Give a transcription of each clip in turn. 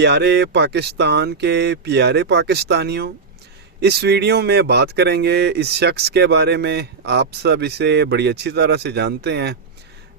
प्यारे पाकिस्तान के प्यारे पाकिस्तानियों, इस वीडियो में बात करेंगे इस शख्स के बारे में। आप सब इसे बड़ी अच्छी तरह से जानते हैं।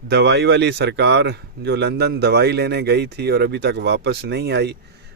दवाई वाली सरकार जो लंदन दवाई लेने गई थी और अभी तक वापस नहीं आई।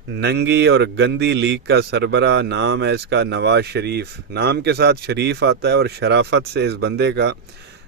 नंगी और गंदी लीग का सरबरा, नाम है इसका नवाज शरीफ। नाम के साथ शरीफ आता है और शराफत से इस बंदे का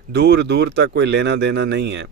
दूर दूर तक कोई लेना देना नहीं है।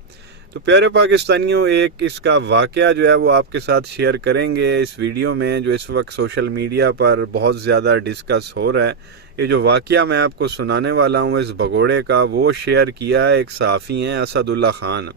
तो प्यारे पाकिस्तानियों, एक इसका वाक़या जो है वो आपके साथ शेयर करेंगे इस वीडियो में, जो इस वक्त सोशल मीडिया पर बहुत ज़्यादा डिस्कस हो रहा है। ये जो वाक़या मैं आपको सुनाने वाला हूँ इस भगोड़े का, वो शेयर किया है एक सहाफ़ी हैं असदुल्ला ख़ान।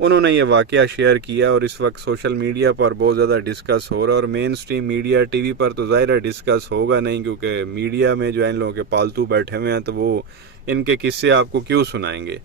उन्होंने ये वाक़या शेयर किया और इस वक्त सोशल मीडिया पर बहुत ज़्यादा डिस्कस हो रहा है। और मेन स्ट्रीम मीडिया टीवी पर तो ज़ाहिर है डिस्कस होगा नहीं, क्योंकि मीडिया में जो है इन लोगों के पालतू बैठे हुए हैं, तो वो इनके किस्से आपको क्यों सुनाएंगे।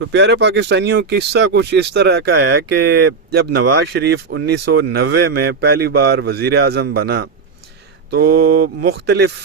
तो प्यारे पाकिस्तानियों, किस्सा कुछ इस तरह का है कि जब नवाज शरीफ 1990 में पहली बार वज़ीर आज़म बना, तो मुख्तलिफ़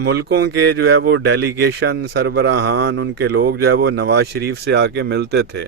मुल्कों के जो है वो डेलीगेशन, सरबराहान, उनके लोग जो है वो नवाज शरीफ से आके मिलते थे।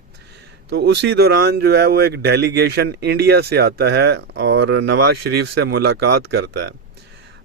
तो उसी दौरान जो है वो एक डेलीगेशन इंडिया से आता है और नवाज शरीफ से मुलाकात करता है।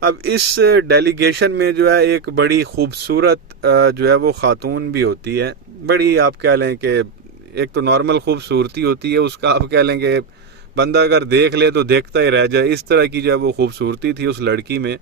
अब इस डेलीगेशन में जो है एक बड़ी खूबसूरत जो है वो ख़ातून भी होती है। बड़ी, आप कह लें कि एक तो नॉर्मल खूबसूरती होती है उसका, आप कह लें कि बंदा अगर देख ले तो देखता ही रह जाए, इस तरह की जो है वो खूबसूरती थी उस लड़की में।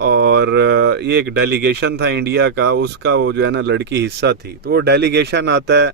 और ये एक डेलीगेशन था इंडिया का, उसका वो जो है ना लड़की हिस्सा थी। तो वो डेलीगेशन आता है,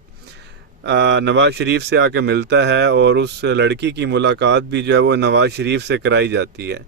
नवाज शरीफ से आके मिलता है और उस लड़की की मुलाकात भी जो है वो नवाज शरीफ से कराई जाती है।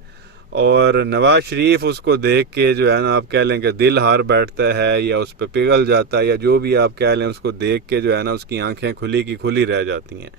और नवाज शरीफ उसको देख के जो है ना, आप कह लें कि दिल हार बैठता है या उस पर पिघल जाता है, या जो भी आप कह लें, उसको देख के जो है ना उसकी आंखें खुली की खुली रह जाती हैं।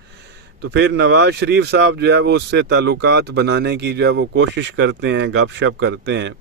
तो फिर नवाज शरीफ साहब जो है वो उससे ताल्लुकात बनाने की जो है वो कोशिश करते हैं, गपशप करते हैं।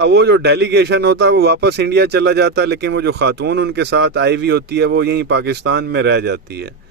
अब वो जो डेलीगेशन होता है वो वापस इंडिया चला जाता है, लेकिन वो जो खातून उनके साथ आई हुई होती है वो यहीं पाकिस्तान में रह जाती है।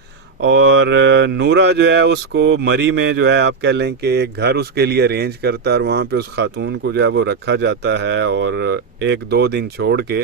और नूरा जो है उसको मरी में जो है आप कह लें कि एक घर उसके लिए अरेंज करता है और वहाँ पे उस खातून को जो है वो रखा जाता है। और एक दो दिन छोड़ के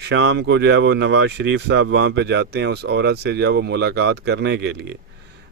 शाम को जो है वो नवाज शरीफ साहब वहाँ पे जाते हैं उस औरत से जो है वो मुलाकात करने के लिए।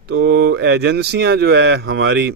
तो एजेंसियाँ जो है हमारी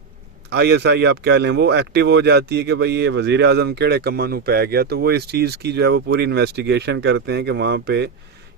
ISI आप कह लें, वो एक्टिव हो जाती है कि भाई ये वज़ीर आज़म केड़े कम्मा नूं पै गया। तो वो इस चीज़ की जो है वो पूरी इन्वेस्टिगेशन करते हैं कि वहाँ पे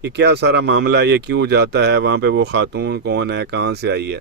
ये क्या सारा मामला, ये क्यों जाता है वहाँ पे, वो खातून कौन है, कहाँ से आई है।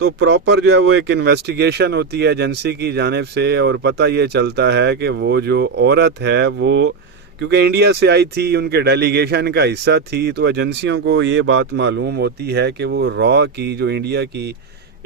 तो प्रॉपर जो है वो एक इन्वेस्टिगेशन होती है एजेंसी की जानिब से, और पता ये चलता है कि वो जो औरत है वो क्योंकि इंडिया से आई थी, उनके डेलीगेशन का हिस्सा थी, तो एजेंसियों को ये बात मालूम होती है कि वो रॉ की, जो इंडिया की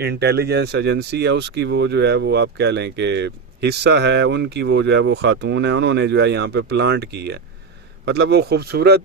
इंटेलिजेंस एजेंसी है, उसकी वो जो है वो आप कह लें कि हिस्सा है, उनकी वो जो है वो खातून है, उन्होंने जो है यहाँ पे प्लांट की है। मतलब वो खूबसूरत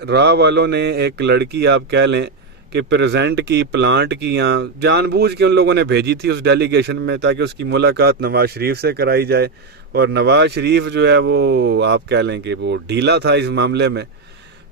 रॉ वालों ने एक लड़की आप कह लें कि प्रेजेंट की, प्लांट की, यहाँ जानबूझ के उन लोगों ने भेजी थी उस डेलीगेशन में, ताकि उसकी मुलाकात नवाज शरीफ से कराई जाए। और नवाज शरीफ जो है वो आप कह लें कि वो ढीला था इस मामले में,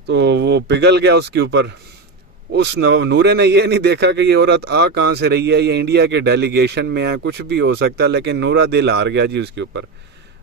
तो वो पिघल गया उसके ऊपर। उस नूरे ने ये नहीं देखा कि ये औरत आ कहाँ से रही है, ये इंडिया के डेलीगेशन में है, कुछ भी हो सकता है, लेकिन नूरा दिल हार गया जी उसके ऊपर।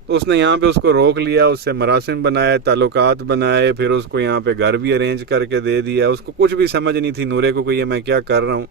तो उसने यहाँ पे उसको रोक लिया, उससे मरासिम बनाए, ताल्लुकात बनाए, फिर उसको यहाँ पे घर भी अरेंज करके दे दिया। उसको कुछ भी समझ नहीं थी नूरे को कि ये मैं क्या कर रहा हूँ।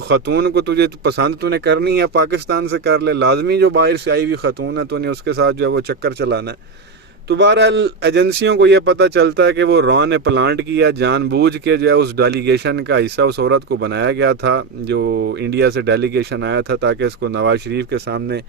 खतून को तुझे पसंद तूने करनी है, पाकिस्तान से कर ले, लाजमी जो बाहर से आई हुई खतून है तूने उसके साथ जो है वो चक्कर चलाना है। तो बहरहाल एजेंसियों को ये पता चलता है कि वो रॉ ने प्लांट किया, जानबूझ के जो है उस डेलीगेशन का हिस्सा उस औरत को बनाया गया था जो इंडिया से डेलीगेशन आया था, ताकि इसको नवाज शरीफ के सामने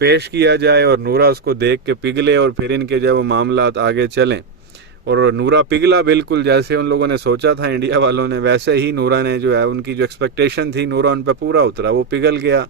पेश किया जाए और नूरा उसको देख के पिघले और फिर इनके जो है वो मामला आगे चलें। और नूरा पिघला बिल्कुल जैसे उन लोगों ने सोचा था इंडिया वालों ने, वैसे ही नूरा ने जो है, उनकी जो एक्सपेक्टेशन थी, नूरा उन पर पूरा उतरा, वो पिघल गया,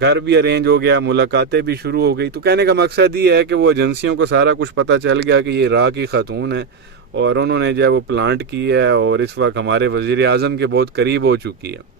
घर भी अरेंज हो गया, मुलाकातें भी शुरू हो गई। तो कहने का मकसद ये है कि वो एजेंसियों को सारा कुछ पता चल गया कि ये राह की खातून है और उन्होंने जो है वो प्लांट की है और इस वक्त हमारे वज़ीर आज़म के बहुत करीब हो चुकी है।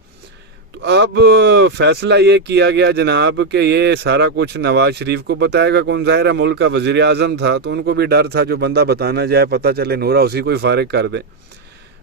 तो अब फैसला ये किया गया जनाब कि ये सारा कुछ नवाज शरीफ को बताएगा कौन, ज़ाहिर है मुल्क का वज़ीर आज़म था, तो उनको भी डर था जो बंदा बताना जाए पता चले नूरा उसी को ही फारिग कर दे।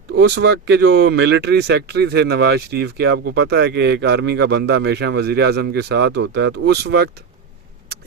तो उस वक्त के जो मिलिट्री सेक्रेटरी थे नवाज शरीफ के, आपको पता है कि एक आर्मी का बंदा हमेशा वज़ीर आज़म के साथ होता है, तो उस वक्त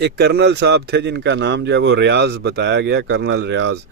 एक कर्नल साहब थे जिनका नाम जो है वो रियाज बताया गया, कर्नल रियाज।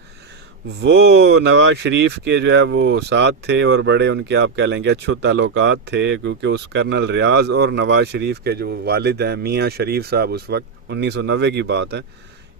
वो नवाज शरीफ के जो है वो साथ थे और बड़े उनके आप कह लेंगे अच्छे ताल्लुकात थे, क्योंकि उस कर्नल रियाज और नवाज शरीफ के जो वालिद हैं मियाँ शरीफ साहब, उस वक्त 1990 की बात है,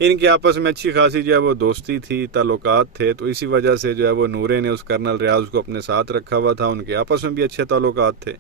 इनके आपस में अच्छी खासी जो है वो दोस्ती थी, ताल्लुकात थे। तो इसी वजह से जो है वो नूरे ने उस कर्नल रियाज को अपने साथ रखा हुआ था, उनके आपस में भी अच्छे ताल्लुकात थे।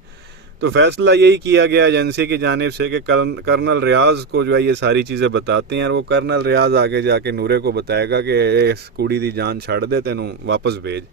तो फैसला यही किया गया एजेंसी की जानिब से कि कर्नल रियाज को जो है ये सारी चीज़ें बताते हैं और वो कर्नल रियाज आगे जाके नूरे को बताएगा कि इस कुड़ी दी जान छड़ दे, तेनू वापस भेज।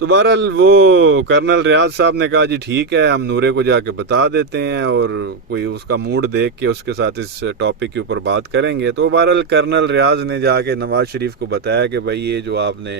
तो बहरहाल वो कर्नल रियाज साहब ने कहा जी ठीक है, हम नूरे को जाके बता देते हैं और कोई उसका मूड देख के उसके साथ इस टॉपिक के ऊपर बात करेंगे। तो बहरहाल कर्नल रियाज ने जाके नवाज शरीफ को बताया कि भाई ये जो आपने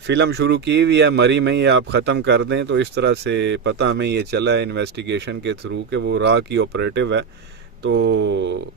फ़िल्म शुरू की हुई है मरी में, ये आप ख़त्म कर दें। तो इस तरह से पता हमें ये चला है इन्वेस्टिगेशन के थ्रू कि वो राह की ऑपरेटिव है, तो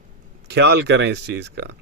ख्याल करें इस चीज़ का।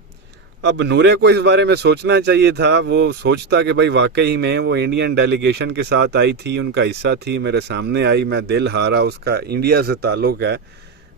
अब नूरे को इस बारे में सोचना चाहिए था, वो सोचता कि भाई वाकई में वो इंडियन डेलीगेशन के साथ आई थी, उनका हिस्सा थी, मेरे सामने आई, मैं दिल हारा, उसका इंडिया से ताल्लुक़ है,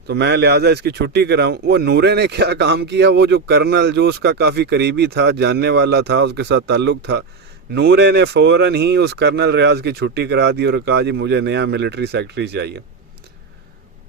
तो मैं लिहाजा इसकी छुट्टी कराऊं। वो नूरे ने क्या काम किया, वो जो कर्नल जो उसका काफ़ी करीबी था, जानने वाला था, उसके साथ ताल्लुक़ था, नूरे ने फ़ौरन ही उस कर्नल रियाज की छुट्टी करा दी और कहा जी मुझे नया मिलिट्री सेक्रेटरी चाहिए।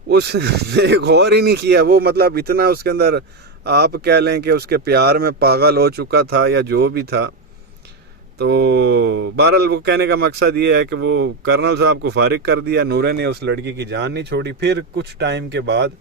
उसने गौर ही नहीं किया, वो मतलब इतना उसके अंदर आप कह लें कि उसके प्यार में पागल हो चुका था या जो भी था। तो बहरहाल वो कहने का मकसद ये है कि वो कर्नल साहब को फारिग कर दिया, नूरे ने उस लड़की की जान नहीं छोड़ी। फिर कुछ टाइम के बाद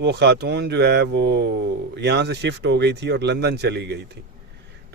वो खातून जो है वो यहाँ से शिफ्ट हो गई थी और लंदन चली गई थी।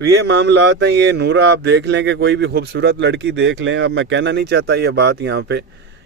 तो ये मामलात हैं, ये नूरा आप देख लें कि कोई भी खूबसूरत लड़की देख लें, अब मैं कहना नहीं चाहता ये बात यहाँ पे,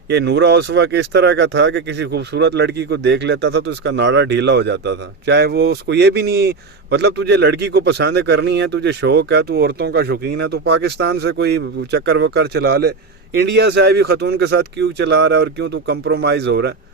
ये नूरा उस वक्त इस तरह का था कि किसी खूबसूरत लड़की को देख लेता था तो इसका नाड़ा ढीला हो जाता था, चाहे वो उसको ये भी नहीं, मतलब तुझे लड़की को पसंद करनी है, तुझे शौक है, तू औरतों का शौकीन है, तो पाकिस्तान से कोई चक्कर वक्कर चला ले, इंडिया से आई भी खतून के साथ क्यों चला रहा है और क्यों तू कंप्रोमाइज़ हो रहा है।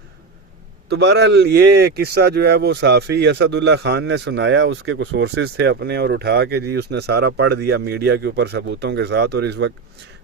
तो बहरहाल ये किस्सा जो है वो साफ़ी असदुल्ला ख़ान ने सुनाया, उसके कुछ सोर्सेज थे अपने और उठा के जी उसने सारा पढ़ दिया मीडिया के ऊपर सबूतों के साथ, और इस वक्त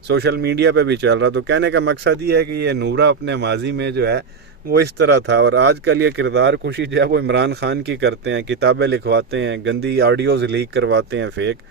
सोशल मीडिया पे भी चल रहा। तो कहने का मकसद ये है कि ये नूरा अपने माजी में जो है वो इस तरह था, और आजकल ये किरदार खुशी जो है वो इमरान खान की करते हैं, किताबें लिखवाते हैं, गंदी ऑडियोज़ लीक करवाते हैं फेक,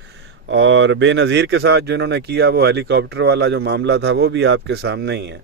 और बेनज़ीर के साथ जो इन्होंने किया वो हेलीकॉप्टर वाला जो मामला था वो भी आपके सामने ही है।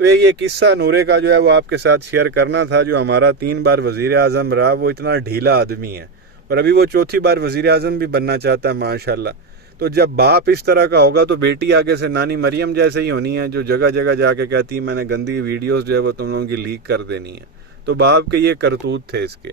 तो ये किस्सा नूरे का जो है वो आपके साथ शेयर करना था। जो हमारा 3 बार वज़ीर आज़म रहा, वो इतना ढीला आदमी है और अभी वो 4थी बार वज़ीर आज़म भी बनना चाहता है माशाल्लाह। तो जब बाप इस तरह का होगा तो बेटी आगे से नानी मरियम जैसे ही होनी है, जो जगह जगह जाके कहती है मैंने गंदी वीडियोस जो है वो तुम लोगों की लीक कर देनी है। तो बाप के ये करतूत थे इसके।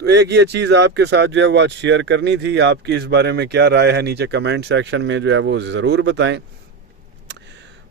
तो एक ये चीज़ आपके साथ जो है वो आज शेयर करनी थी। आपकी इस बारे में क्या राय है नीचे कमेंट सेक्शन में जो है वो ज़रूर बताएं।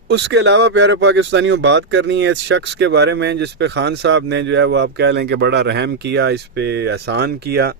उसके अलावा प्यारे पाकिस्तानियों, बात करनी है इस शख्स के बारे में जिस पे खान साहब ने जो है वो आप कह लें कि बड़ा रहम किया, इस पे एहसान किया।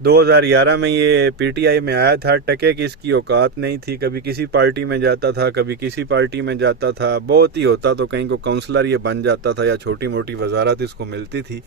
2011 में ये पीटीआई में आया था, टके की इसकी औकात नहीं थी, कभी किसी पार्टी में जाता था, कभी किसी पार्टी में जाता था, बहुत ही होता तो कहीं को काउंसलर ये बन जाता था या छोटी मोटी वजारत इसको मिलती थी।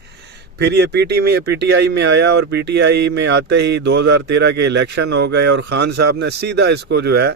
फिर ये पीटीआई में आया और पीटीआई में आते ही 2013 के इलेक्शन हो गए और ख़ान साहब ने सीधा इसको जो है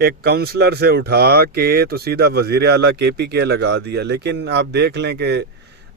एक काउंसलर से उठा के तो सीधा वज़ीर आला केपीके लगा दिया। लेकिन आप देख लें कि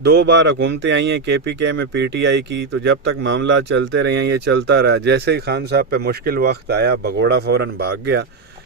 2 बार हुकूमतें आई हैं केपीके में पीटीआई की, तो जब तक मामला चलते रहे ये चलता रहा। जैसे ही खान साहब पे मुश्किल वक्त आया भगोड़ा फ़ौरन भाग गया।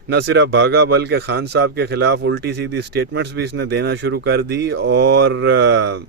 न सिर्फ भागा बल्कि खान साहब के ख़िलाफ़ उल्टी सीधी स्टेटमेंट्स भी इसने देना शुरू कर दी और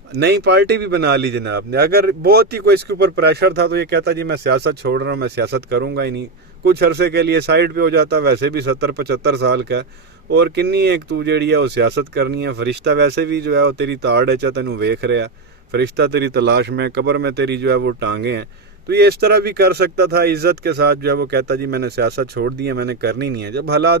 नई पार्टी भी बना ली जनाब ने। अगर बहुत ही कोई इसके ऊपर प्रेशर था तो ये कहता जी मैं सियासत छोड़ रहा हूँ, मैं सियासत करूँगा ही नहीं, कुछ अरसे के लिए साइड पे हो जाता। वैसे भी 70-75 साल का और किन्नी एक तू जेड़ी है वो सियासत करनी है। फरिश्ता वैसे भी जो है वो तेरी ताड़ है, चा तेनू वेख रहा, फरिश्ता तेरी तलाश में, कब्र में तेरी जो है वो टांगे हैं। तो ये इस तरह भी कर सकता था, इज्जत के साथ जो है वो कहता जी मैंने सियासत छोड़ दी है, मैंने करनी नहीं है। जब हालात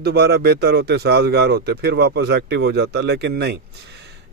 दोबारा बेहतर होते, साजगार होते, फिर वापस एक्टिव हो जाता। लेकिन नहीं,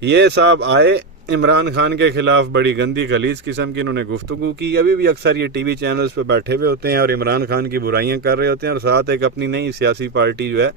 ये साहब आए, इमरान खान के खिलाफ बड़ी गंदी गलीज किस्म की इन्होंने गुफ्तगू की। अभी भी अक्सर ये टीवी चैनल्स पे बैठे हुए होते हैं और इमरान खान की बुराइयां कर रहे होते हैं और साथ एक अपनी नई सियासी पार्टी जो है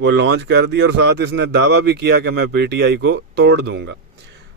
वो लॉन्च कर दी और साथ इसने दावा भी किया कि मैं पीटीआई को तोड़ दूंगा।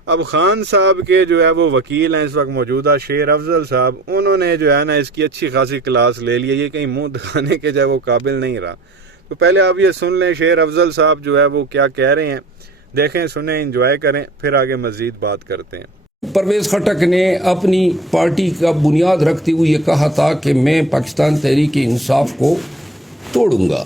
अब खान साहब के जो है वो वकील हैं इस वक्त मौजूदा शेर अफजल साहब, उन्होंने जो है ना इसकी अच्छी खासी क्लास ले ली है। ये कहीं मुंह दिखाने के जो है वो काबिल नहीं रहा। तो पहले आप ये सुन लें शेर अफजल साहब जो है वो क्या कह रहे हैं, देखें, सुने, एंजॉय करें, फिर आगे मजीद बात करते हैं। परवेज खटक ने अपनी पार्टी का बुनियाद रखते हुए ये कहा था कि मैं पाकिस्तान तहरीक इंसाफ को तोड़ूंगा।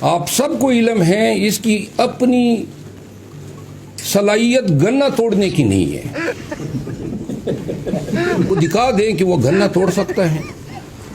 आप सबको इल्म है इसकी अपनी सलाहियत गन्ना तोड़ने की नहीं है। वो दिखा दें कि वो गन्ना तोड़ सकता है,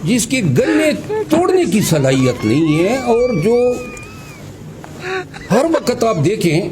जिसके गन्ने तोड़ने की सलाहियत नहीं है और जो हर वक्त आप देखें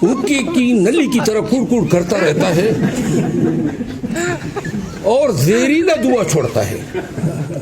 हुक्के की नली की तरह कुड़ करता रहता है और जहरीला धुआं छोड़ता है,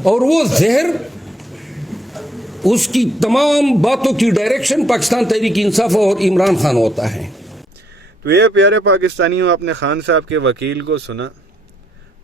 और वो जहर उसकी तमाम बातों की डायरेक्शन पाकिस्तान तहरीक इंसाफ और इमरान खान होता है। तो ये प्यारे पाकिस्तानियों, आपने खान साहब के वकील को सुना।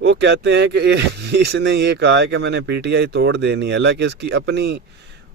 वो कहते हैं कि इसने ये कहा है कि मैंने पीटीआई तोड़ देनी है, हालांकि इसकी अपनी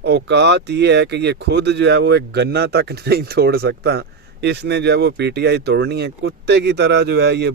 औकात ये है कि ये खुद जो है वो एक गन्ना तक नहीं तोड़ सकता। इसने जो है वो पीटीआई तोड़नी है। कुत्ते की तरह जो है ये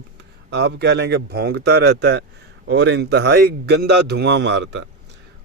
आप कह लेंगे भौंकता रहता है और इंतहाई गंदा धुआं मारता,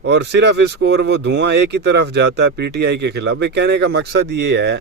और सिर्फ इसको और वो धुआं एक ही तरफ जाता है पीटीआई के खिलाफ। भाई कहने का मकसद ये है,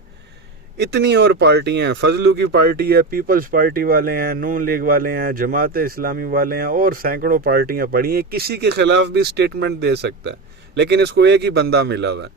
इतनी और पार्टियां हैं, फजलू की पार्टी है, पीपल्स पार्टी वाले हैं, नून लीग वाले हैं, जमात इस्लामी वाले हैं, और सैकड़ों पार्टियां पड़ी हैं। किसी के खिलाफ भी स्टेटमेंट दे सकता है, लेकिन इसको एक ही बंदा मिला हुआ है।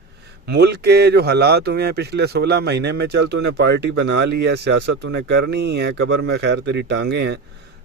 मुल्क के जो हालात हुए हैं पिछले 16 महीने में, चल तूने पार्टी बना ली है, सियासत तूने करनी ही है, कब्र में खैर तेरी टांगे हैं,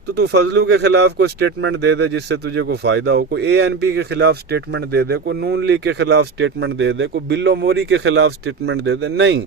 तो तू फजलू के खिलाफ कोई स्टेटमेंट दे दे जिससे तुझे को फायदा हो। कोई एएनपी के खिलाफ स्टेटमेंट दे दे, कोई नून लीग के खिलाफ स्टेटमेंट दे दे, कोई बिल्लो मोरी के खिलाफ स्टेटमेंट दे दे। नहीं,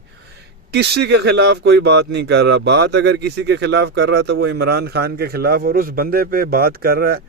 किसी के खिलाफ कोई बात नहीं कर रहा। बात अगर किसी के खिलाफ कर रहा तो वो इमरान खान के खिलाफ और उस बंदे पे बात कर रहा है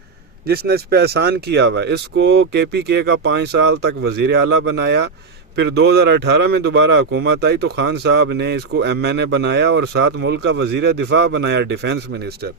जिसने इस पे एहसान किया हुआ है। इसको केपीके का 5 साल तक वजीर आला बनाया, फिर 2018 में दोबारा हुकूमत आई तो खान साहब ने इसको MNA बनाया और साथ मुल्क का वजीर दिफा बनाया, डिफेंस मिनिस्टर।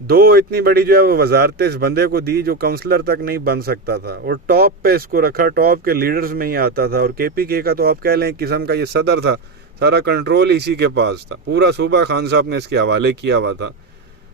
2 इतनी बड़ी जो है वो वजारतें इस बंदे को दी जो काउंसलर तक नहीं बन सकता था, और टॉप पे इसको रखा, टॉप के लीडर्स में ही आता था। और केपीके का तो आप कह लें किस्म का ये सदर था, सारा कंट्रोल इसी के पास था, पूरा सूबा खान साहब ने इसके हवाले किया हुआ था।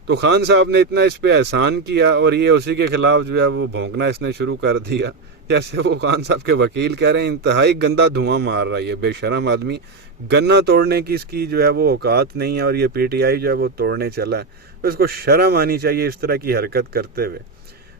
तो खान साहब ने इतना इस पे एहसान किया और ये उसी के खिलाफ जो है वो भौंकना इसने शुरू कर दिया। जैसे वो खान साहब के वकील कह रहे हैं इंतहाई गंदा धुआं मार रहा है ये बेशरम आदमी, गन्ना तोड़ने की इसकी जो है वो औकात नहीं है, और ये पीटीआई जो है वो तोड़ने चला है। तो इसको शर्म आनी चाहिए इस तरह की हरकत करते हुए।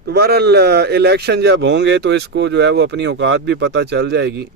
तो बहरहाल इलेक्शन जब होंगे तो इसको जो है वो अपनी औकात भी पता चल जाएगी।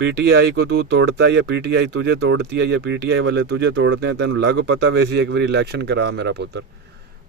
पीटीआई को तू तोड़ता है या पीटीआई तुझे तोड़ती है या पीटीआई वाले तुझे तोड़ते हैं, तेन लग पता वैसे एक बार इलेक्शन करा मेरा पुत्र।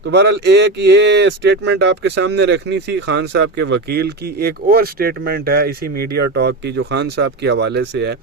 तो बहरहाल एक ये स्टेटमेंट आपके सामने रखनी थी खान साहब के वकील की। एक और स्टेटमेंट है इसी मीडिया टॉक की जो खान साहब के हवाले से है,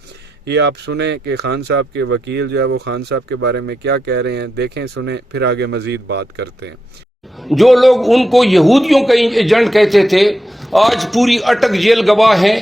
ये आप सुने कि खान साहब के वकील जो है वो खान साहब के बारे में क्या कह रहे हैं। देखें, सुने, फिर आगे मजीद बात करते हैं। जो लोग उनको यहूदियों का एजेंट कहते थे, आज पूरी अटक जेल गवाह है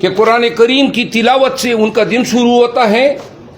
कि कुरान करीम की तिलावत से उनका दिन शुरू होता है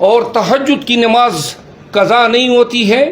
और तहज्जुद की नमाज कज़ा नहीं होती है।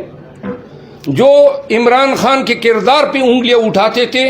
जो इमरान खान के किरदार पे उंगलियां उठाते थे,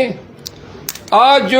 आज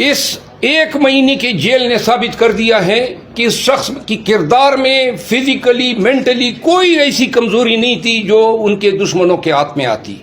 इस 1 महीने के जेल ने साबित कर दिया है कि इस शख्स की किरदार में फिजिकली मेंटली कोई ऐसी कमजोरी नहीं थी जो उनके दुश्मनों के हाथ में आती।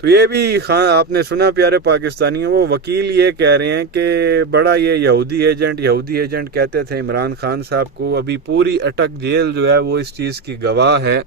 तो ये भी खान आपने सुना प्यारे पाकिस्तानियों, वो वकील ये कह रहे हैं कि बड़ा ये यहूदी एजेंट कहते थे इमरान खान साहब को। अभी पूरी अटक जेल जो है वो इस चीज़ की गवाह है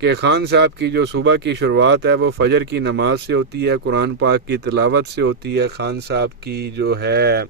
कि खान साहब की जो सुबह की शुरुआत है वो फजर की नमाज से होती है, कुरान पाक की तिलावत से होती है। खान साहब की जो है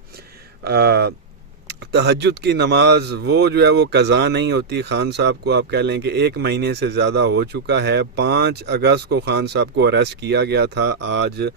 तहज्जुद की नमाज वो जो है वो कज़ा नहीं होती। खान साहब को आप कह लें कि 1 महीने से ज़्यादा हो चुका है। 5 अगस्त को खान साहब को अरेस्ट किया गया था, आज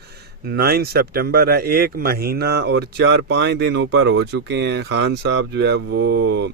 9 सितंबर है। 1 महीना और 4-5 दिन ऊपर हो चुके हैं। खान साहब जो है वो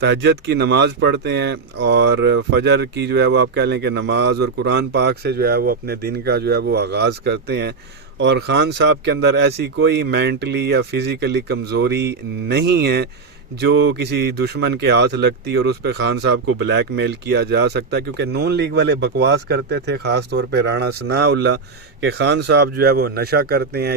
तहज्जुद की नमाज पढ़ते हैं और फजर की जो है वो आप कह लें कि नमाज और कुरान पाक से जो है वो अपने दिन का जो है वो आगाज़ करते हैं। और ख़ान साहब के अंदर ऐसी कोई मेंटली या फिज़िकली कमज़ोरी नहीं है जो किसी दुश्मन के हाथ लगती और उस पर ख़ान साहब को ब्लैकमेल किया जा सकता है। क्योंकि नून लीग वाले बकवास करते थे, ख़ास तौर पे राणा सनाउल्लाह, कि ख़ान साहब जो है वो नशा करते हैं,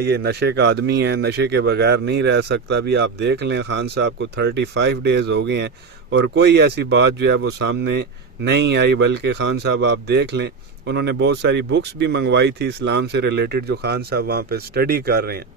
ये नशे का आदमी है, नशे के बगैर नहीं रह सकता। भी आप देख लें ख़ान साहब को 35 डेज़ हो गए हैं और कोई ऐसी बात जो है वो सामने नहीं आई। बल्कि ख़ान साहब आप देख लें, उन्होंने बहुत सारी बुक्स भी मंगवाई थी इस्लाम से रिलेटेड जो ख़ान साहब वहाँ पे स्टडी कर रहे हैं।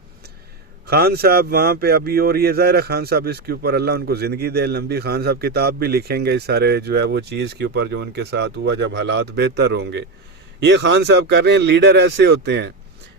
ख़ान साहब वहाँ पे अभी, और ये ज़ाहिर है ख़ान साहब इसके ऊपर अल्लाह उनको ज़िंदगी दे लंबी, ख़ान साहब किताब भी लिखेंगे इस सारे जो है वो चीज़ के ऊपर जो उनके साथ हुआ जब हालात बेहतर होंगे। ये ख़ान साहब कर रहे हैं। लीडर ऐसे होते हैं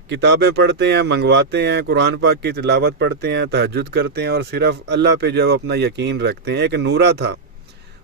किताबें पढ़ते हैं, मंगवाते हैं, कुरान पाक की तिलावत पढ़ते हैं, तहज्जुद करते हैं और सिर्फ अल्लाह पे जो है वो अपना यकीन रखते हैं। एक नूरा था,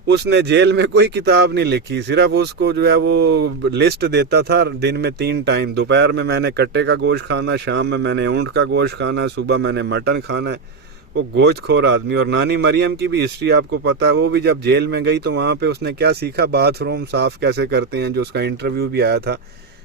उसने जेल में कोई किताब नहीं लिखी, सिर्फ उसको जो है वो लिस्ट देता था दिन में 3 टाइम, दोपहर में मैंने कट्टे का गोश्त खाना, शाम में मैंने ऊँट का गोश्त खाना, सुबह मैंने मटन खाना है। वो गोश्तखोर आदमी। और नानी मरियम की भी हिस्ट्री आपको पता है, वो भी जब जेल में गई तो वहाँ पे उसने क्या सीखा, बाथरूम साफ़ कैसे करते हैं, जो उसका इंटरव्यू भी आया था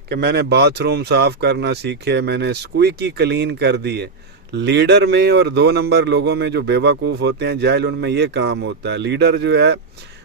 कि मैंने बाथरूम साफ़ करना सीखे, मैंने स्क्वीकी क्लीन कर दी है। लीडर में और 2 नंबर लोगों में जो बेवकूफ़ होते हैं जाहिल, उनमें ये काम होता है। लीडर जो है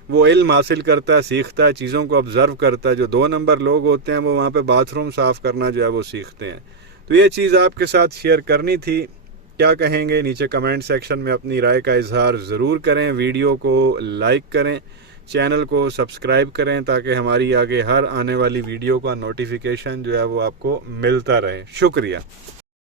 वो इल्म हासिल करता है, सीखता है, चीज़ों को ऑब्ज़र्व करता है। जो 2 नंबर लोग होते हैं वो वहाँ पे बाथरूम साफ़ करना जो है वो सीखते हैं। तो ये चीज़ आपके साथ शेयर करनी थी। क्या कहेंगे नीचे कमेंट सेक्शन में अपनी राय का इजहार ज़रूर करें। वीडियो को लाइक करें, चैनल को सब्सक्राइब करें ताकि हमारी आगे हर आने वाली वीडियो का नोटिफिकेशन जो है वो आपको मिलता रहे। शुक्रिया।